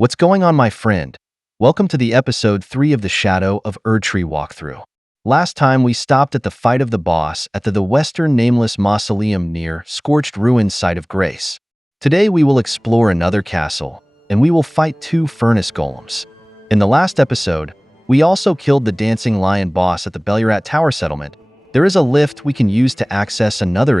What's going on, my friend? Welcome to the episode 3 of the Shadow of Erdtree walkthrough. Last time we stopped at the fight of the boss at the Western Nameless Mausoleum near Scorched Ruins site of Grace. Today we will explore another castle, and we will fight 2 Furnace Golems. In the last episode, we also killed the Dancing Lion boss at the Bellurat Tower settlement. There is a lift we can use to access another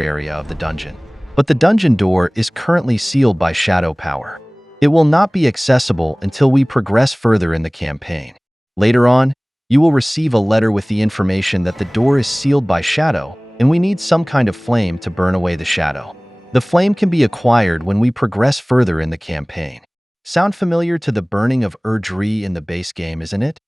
area of the dungeon, but the dungeon door is currently sealed by shadow power. It will not be accessible until we progress further in the campaign. Later on, you will receive a letter with the information that the door is sealed by shadow, and we need some kind of flame to burn away the shadow. The flame can be acquired when we progress further in the campaign. Sound familiar to the burning of Erdtree in the base game, isn't it?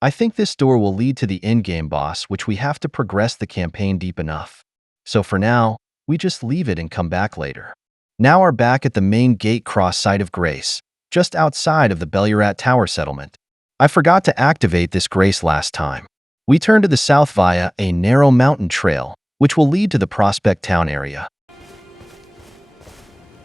I think this door will lead to the endgame boss, which we have to progress the campaign deep enough. So for now, we just leave it and come back later. Now we're back at the main gate cross site of Grace, just outside of the Bellurat Tower settlement. I forgot to activate this Grace last time. We turn to the south via a narrow mountain trail, which will lead to the Prospect Town area.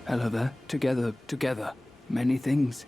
Hello there. Together. Many things.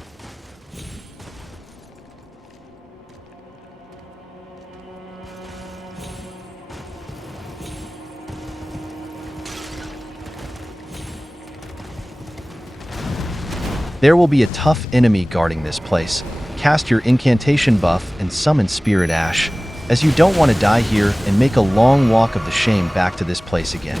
There will be a tough enemy guarding this place. Cast your incantation buff and summon Spirit Ash, as you don't want to die here and make a long walk of the shame back to this place again.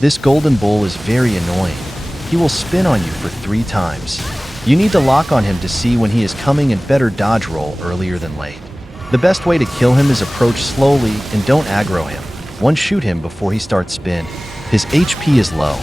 This golden bull is very annoying. He will spin on you for 3 times. You need to lock on him to see when he is coming and better dodge roll earlier than late. The best way to kill him is approach slowly and don't aggro him. One shoot him before he starts spin. His HP is low.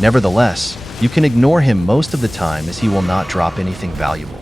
Nevertheless, you can ignore him most of the time as he will not drop anything valuable.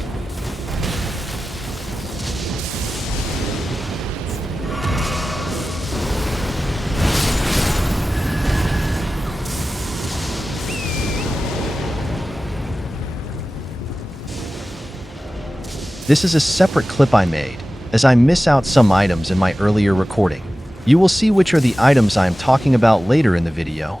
This is a separate clip I made, as I miss out some items in my earlier recording. You will see which are the items I am talking about later in the video.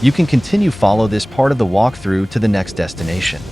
You can continue follow this part of the walkthrough to the next destination.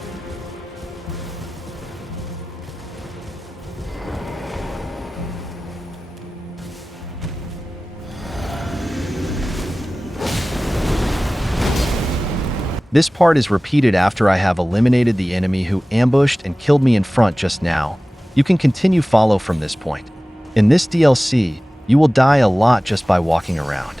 This part is repeated after I have eliminated the enemy who ambushed and killed me in front just now. You can continue follow from this point. In this DLC, you will die a lot just by walking around.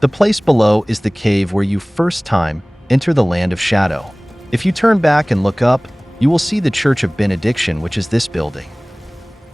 The place below is the cave where you first time enter the Land of Shadow. If you turn back and look up, you will see the Church of Benediction, which is this building.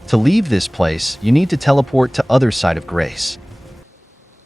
To leave this place, you need to teleport to other side of Grace.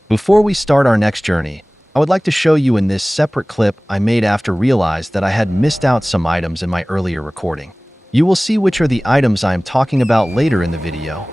Before we start our next journey, I would like to show you in this separate clip I made after realized that I had missed out some items in my earlier recording. You will see which are the items I am talking about later in the video.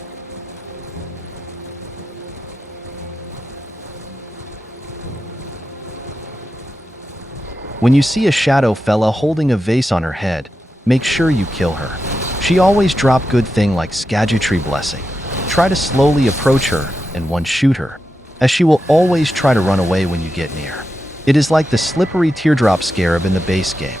When you see a shadow fella holding a vase on her head, make sure you kill her. She always drop good thing like Erdtree blessing. Try to slowly approach her and one shoot her, as she will always try to run away when you get near. It is like the slippery teardrop scarab in the base game.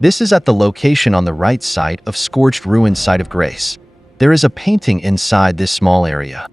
This is at the location on the right side of Scorched Ruin side of Grace. There is a painting inside this small area.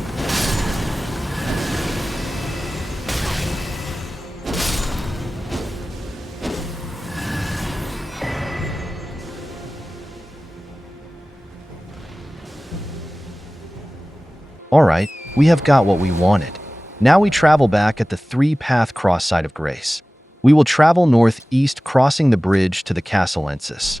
Alright, we have got what we wanted. Now we travel back at the 3-path cross side of Grace. We will travel northeast, crossing the bridge to the castle Ensis.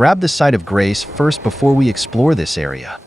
Grab the Site of Grace first before we explore this area.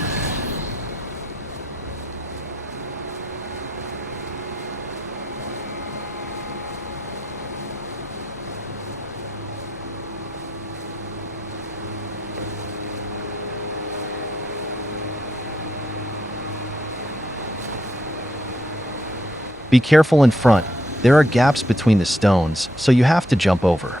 Be careful in front. There are gaps between the stones, so you have to jump over.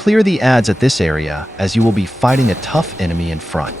Clear the adds at this area, as you will be fighting a tough enemy in front.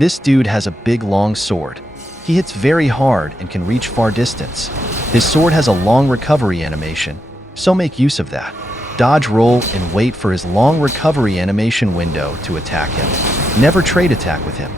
This dude has a big long sword. He hits very hard and can reach far distance. His sword has a long recovery animation, so make use of that. Dodge, roll, and wait for his long recovery animation window to attack him. Never trade attack with him.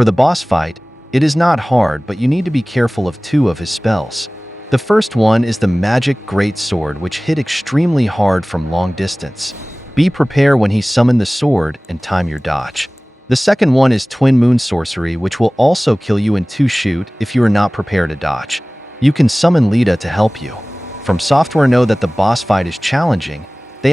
For the boss fight, it is not hard, but you need to be careful of two of his spells. The first one is the Magic Great Sword, which hit extremely hard from long distance. Be prepared when he summoned the sword and time your dodge. The second one is Twin Moon Sorcery, which will also kill you in two shoot if you are not prepared to dodge. You can summon Lita to help you. From Software know that the boss fight is challenging. They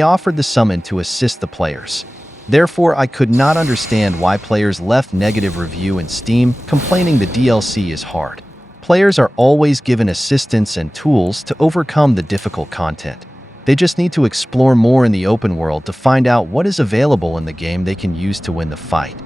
offered the summon to assist the players. Therefore, I could not understand why players left negative review in Steam, complaining the DLC is hard. Players are always given assistance and tools to overcome the difficult content. They just need to explore more in the open world to find out what is available in the game they can use to win the fight.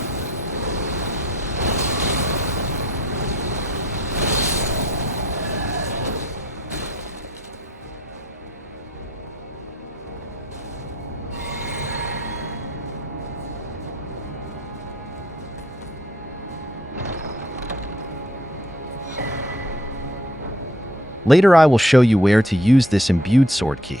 Later I will show you where to use this imbued sword key.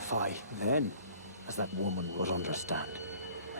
Fie, then, as that woman would understand.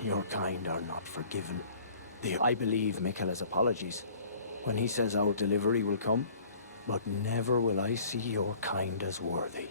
Your kind are not forgiven. I believe Michaela's apologies when he says our delivery will come. but never will I see your kind as worthy.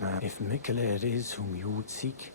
Now, if Miquella it is whom you would seek,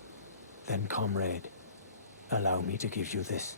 then, comrade, allow me to give you this.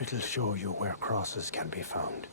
It'll show you where crosses can be found.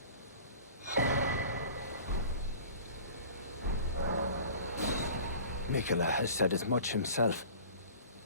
Miquella has said as much himself.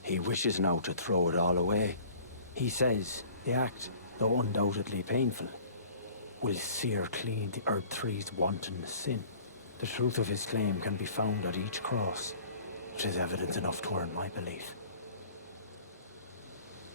He wishes now to throw it all away. He says the act, though undoubtedly painful, will sear clean the Erdtree's wanton sin. The truth of his claim can be found at each cross. 'Tis evidence enough to earn my belief.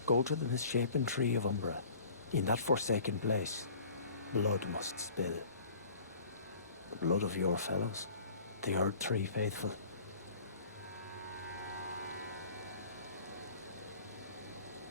Go to the misshapen tree of Umbra. In that forsaken place, blood must spill. The blood of your fellows, the Erdtree faithful.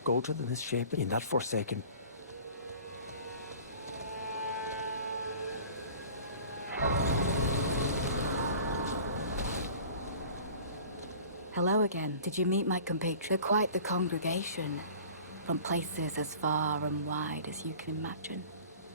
Go to the misshapen in that forsaken. Hello again. Did you meet my compatriots? They're quite the congregation, from places as far and wide as you can imagine.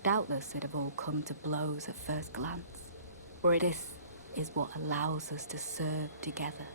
Doubtless they'd have all come to blows at first glance. For this is what allows us to serve together.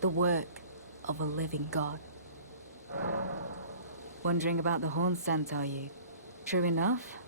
The work of a living God. Wondering about the horn scent, are you? True enough.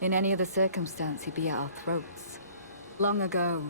In any other circumstance, he'd be at our throats. Long ago,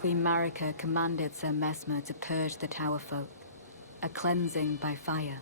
Queen Marika commanded Sir Mesmer to purge the Tower folk. A cleansing by fire.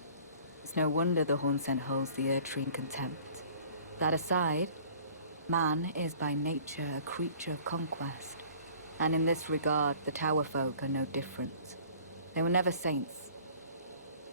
It's no wonder the horn scent holds the Erdtree in contempt. That aside, man is by nature a creature of conquest. And in this regard, the Tower folk are no different. They were never saints.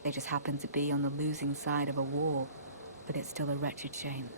They just happened to be on the losing side of a war, but it's still a wretched shame.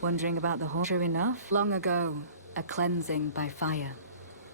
Wondering about the horn? True enough. Long ago, a cleansing by fire.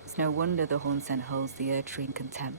It's no wonder the horn scent holds the Erdtree in contempt.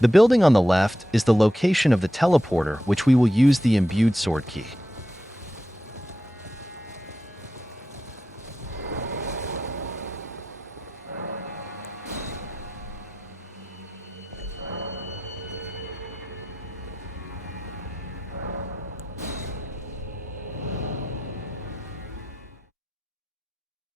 The building on the left is the location of the teleporter, which we will use the imbued sword key.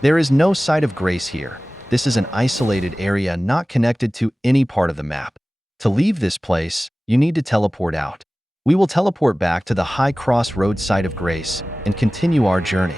There is no site of grace here. This is an isolated area not connected to any part of the map. To leave this place, you need to teleport out. We will teleport back to the High Cross Road site of grace and continue our journey.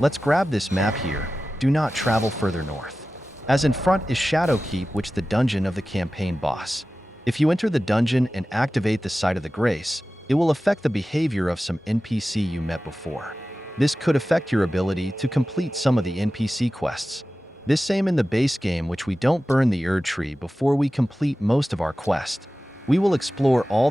Let's grab this map here. Do not travel further north. As in front is Shadowkeep, which the dungeon of the campaign boss. If you enter the dungeon and activate the Site of the Grace, it will affect the behavior of some NPC you met before. This could affect your ability to complete some of the NPC quests. This same in the base game, which we don't burn the Erdtree before we complete most of our quest. We will explore all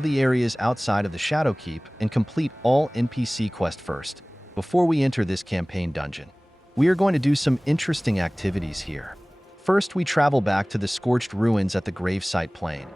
the areas outside of the Shadowkeep and complete all NPC quests first, before we enter this campaign dungeon. We are going to do some interesting activities here. First, we travel back to the scorched ruins at the gravesite plain.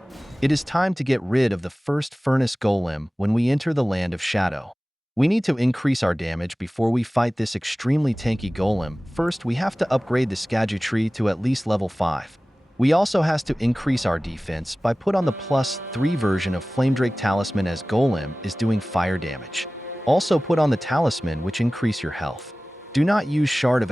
It is time to get rid of the first Furnace Golem when we enter the Land of Shadow. We need to increase our damage before we fight this extremely tanky golem. First, we have to upgrade the Erdtree to at least level 5. We also has to increase our defense by put on the +3 version of Flamedrake Talisman as Golem is doing fire damage. Also put on the Talisman which increase your health. Do not use Shard of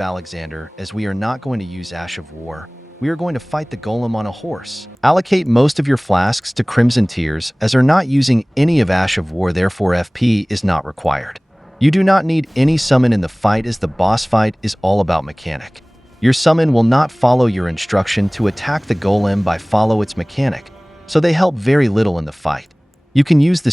Alexander as we are not going to use Ash of War. We are going to fight the golem on a horse. Allocate most of your flasks to Crimson Tears as are not using any of Ash of War, therefore FP is not required. You do not need any summon in the fight as the boss fight is all about mechanic. Your summon will not follow your instruction to attack the golem by follow its mechanic, so they help very little in the fight. You can use the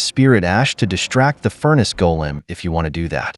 Spirit Ash to distract the Furnace Golem if you want to do that.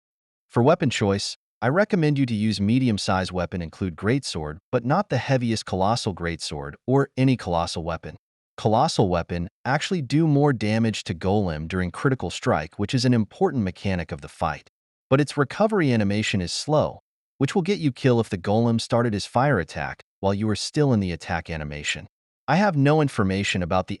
For weapon choice, I recommend you to use medium-sized weapon include Greatsword, but not the heaviest Colossal Greatsword or any Colossal weapon. Colossal weapon actually do more damage to Golem during critical strike, which is an important mechanic of the fight. But its recovery animation is slow, which will get you kill if the Golem started his fire attack while you are still in the attack animation. I have no information about the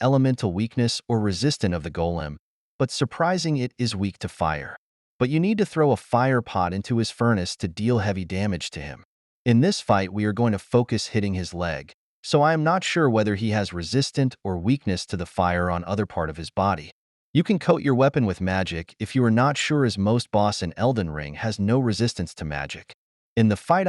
elemental weakness or resistance of the Golem, but surprising it is weak to fire. But you need to throw a fire pot into his furnace to deal heavy damage to him. In this fight, we are going to focus hitting his leg, so I am not sure whether he has resistance or weakness to the fire on other part of his body. You can coat your weapon with magic if you are not sure, as most boss in Elden Ring has no resistance to magic. In the fight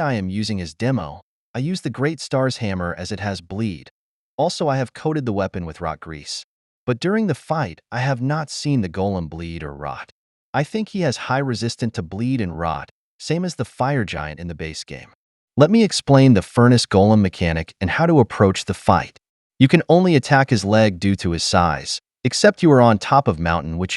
I am using as demo, I use the Great Star's Hammer as it has bleed. Also, I have coated the weapon with rot grease. But during the fight, I have not seen the golem bleed or rot. I think he has high resistance to bleed and rot, same as the fire giant in the base game. Let me explain the Furnace Golem mechanic and how to approach the fight. You can only attack his leg due to his size, except you are on top of mountain, which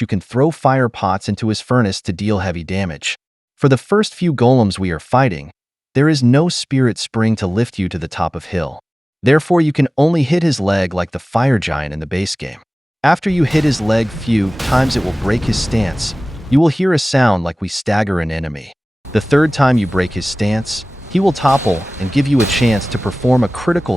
you can throw fire pots into his furnace to deal heavy damage. For the first few golems we are fighting, there is no spirit spring to lift you to the top of hill. Therefore, you can only hit his leg like the fire giant in the base game. After you hit his leg few times, it will break his stance. You will hear a sound like we stagger an enemy. The third time you break his stance, he will topple and give you a chance to perform a critical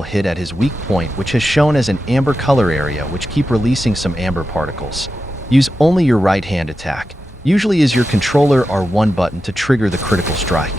hit at his weak point, which is shown as an amber color area which keep releasing some amber particles. Use only your right hand attack. Usually is your controller R1 button to trigger the critical strike.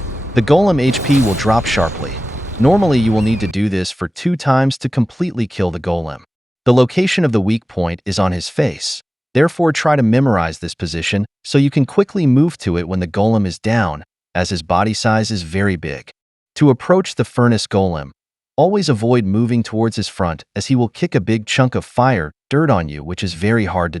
The golem HP will drop sharply. Normally you will need to do this for 2 times to completely kill the golem. The location of the weak point is on his face. Therefore, try to memorize this position so you can quickly move to it when the golem is down, as his body size is very big. To approach the Furnace Golem, always avoid moving towards his front, as he will kick a big chunk of fire, dirt on you, which is very hard to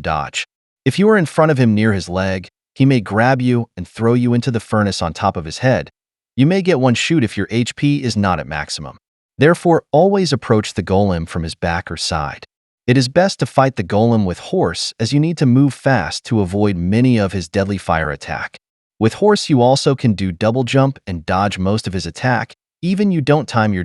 dodge. If you are in front of him near his leg, he may grab you and throw you into the furnace on top of his head. You may get one shoot if your HP is not at maximum. Therefore, always approach the golem from his back or side. It is best to fight the golem with horse, as you need to move fast to avoid many of his deadly fire attack. With horse you also can do double jump and dodge most of his attack, even you don't time your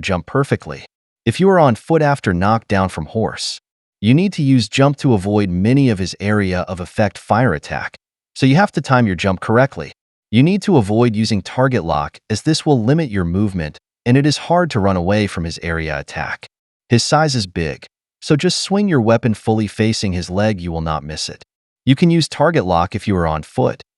jump perfectly. If you are on foot after knockdown from horse, you need to use jump to avoid many of his area of effect fire attack, so you have to time your jump correctly. You need to avoid using target lock, as this will limit your movement and it is hard to run away from his area attack. His size is big, so just swing your weapon fully facing his leg, you will not miss it. You can use target lock if you are on foot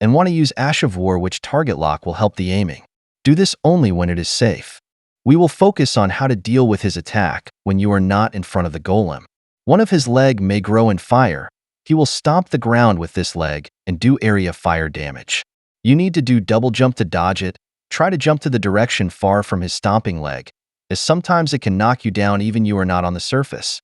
and want to use Ash of War, which target lock will help the aiming. Do this only when it is safe. We will focus on how to deal with his attack when you are not in front of the golem. One of his leg may grow in fire. He will stomp the ground with this leg and do area fire damage. You need to do double jump to dodge it. Try to jump to the direction far from his stomping leg, as sometimes it can knock you down even you are not on the surface.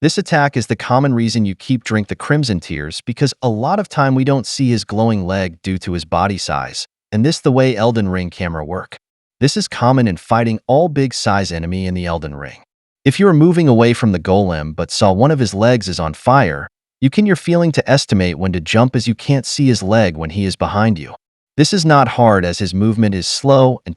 This attack is the common reason you drink the Crimson Tears, because a lot of time we don't see his glowing leg due to his body size, and this the way Elden Ring camera work. This is common in fighting all big size enemy in the Elden Ring. If you are moving away from the golem but saw one of his legs is on fire, you can your feeling to estimate when to jump as you can't see his leg when he is behind you. This is not hard as his movement is slow and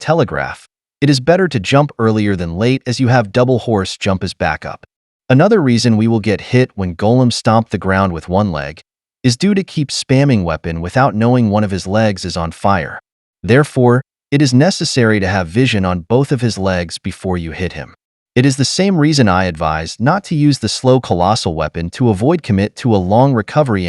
telegraph. It is better to jump earlier than late as you have double horse jump as backup. Another reason we will get hit when golems stomp the ground with one leg is due to keep spamming weapon without knowing one of his legs is on fire. Therefore, it is necessary to have vision on both of his legs before you hit him. It is the same reason I advise not to use the slow colossal weapon to avoid commit to a long recovery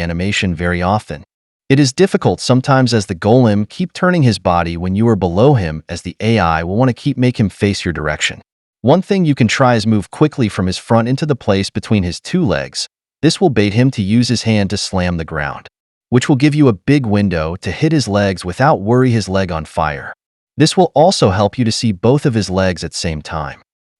animation very often. It is difficult sometimes as the golem keep turning his body when you are below him as the AI will want to keep make him face your direction. One thing you can try is move quickly from his front into the place between his two legs. This will bait him to use his hand to slam the ground, which will give you a big window to hit his legs without worry his leg on fire. This will also help you to see both of his legs at same time.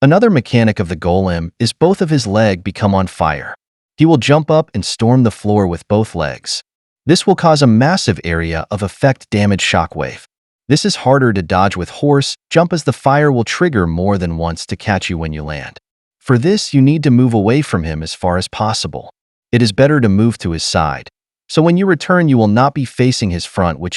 Another mechanic of the golem is both of his leg become on fire. He will jump up and storm the floor with both legs. This will cause a massive area of effect damage shockwave. This is harder to dodge with horse jump as the fire will trigger more than once to catch you when you land. For this, you need to move away from him as far as possible. It is better to move to his side. So when you return, you will not be facing his front, which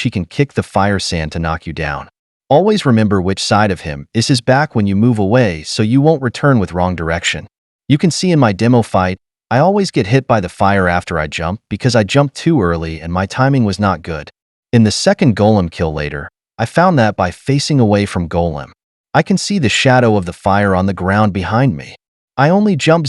he can kick the fire sand to knock you down. Always remember which side of him is his back when you move away so you won't return with wrong direction. You can see in my demo fight, I always get hit by the fire after I jump because I jumped too early and my timing was not good. In the second golem kill later, I found that by facing away from golem, I can see the shadow of the fire on the ground behind me. I only jumped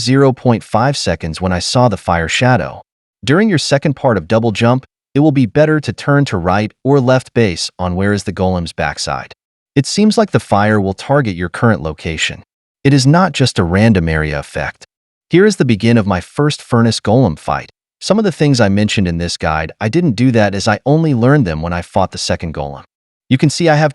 0.5 seconds when I saw the fire shadow. During your second part of double jump, it will be better to turn to right or left base on where is the golem's backside. It seems like the fire will target your current location. It is not just a random area effect. Here is the begin of my first Furnace Golem fight. Some of the things I mentioned in this guide, I didn't do that as I only learned them when I fought the second golem. You can see I have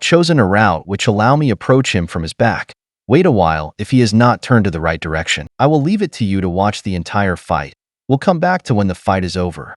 chosen a route which allow me approach him from his back. Wait a while if he is not turned to the right direction. I will leave it to you to watch the entire fight. We'll come back to when the fight is over.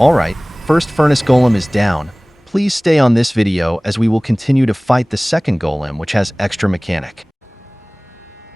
Alright, first Furnace Golem is down. Please stay on this video as we will continue to fight the second Golem, which has extra mechanic.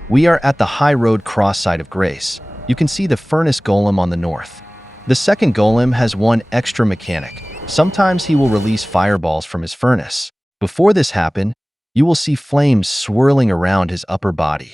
We are at the high road cross side of Grace. You can see the Furnace Golem on the north. The second Golem has one extra mechanic. Sometimes he will release fireballs from his furnace. Before this happen, you will see flames swirling around his upper body.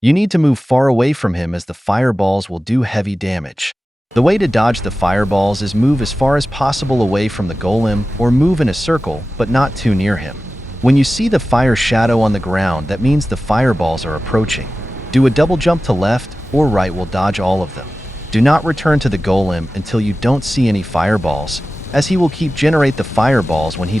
You need to move far away from him as the fireballs will do heavy damage. The way to dodge the fireballs is move as far as possible away from the golem or move in a circle, but not too near him. When you see the fire shadow on the ground, that means the fireballs are approaching. Do a double jump to left or right will dodge all of them. Do not return to the golem until you don't see any fireballs, as he will keep generate the fireballs when he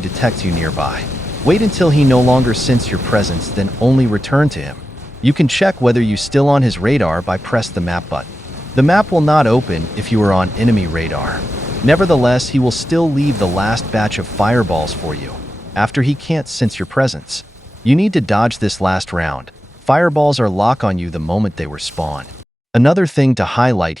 detects you nearby. Wait until he no longer senses your presence, then only return to him. You can check whether you're still on his radar by press the map button. The map will not open if you are on enemy radar. Nevertheless, he will still leave the last batch of fireballs for you, after he can't sense your presence. You need to dodge this last round. Fireballs are lock on you the moment they were spawned. Another thing to highlight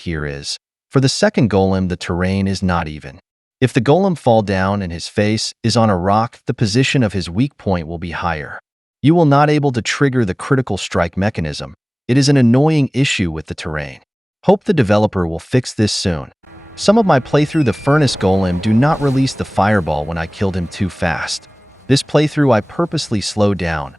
here is, for the second golem, the terrain is not even. If the golem fall down and his face is on a rock, the position of his weak point will be higher. You will not able to trigger the critical strike mechanism. It is an annoying issue with the terrain. Hope the developer will fix this soon. Some of my playthrough the Furnace Golem do not release the fireball when I killed him too fast. This playthrough I purposely slowed down,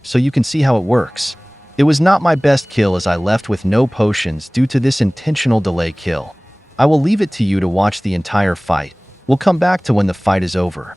so you can see how it works. It was not my best kill as I left with no potions due to this intentional delay kill. I will leave it to you to watch the entire fight. We'll come back to when the fight is over.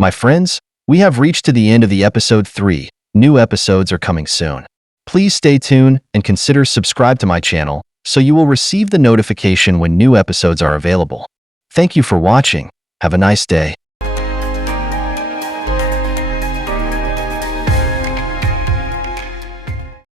My friends, we have reached to the end of the episode 3. New episodes are coming soon. Please stay tuned and consider subscribe to my channel so you will receive the notification when new episodes are available. Thank you for watching. Have a nice day.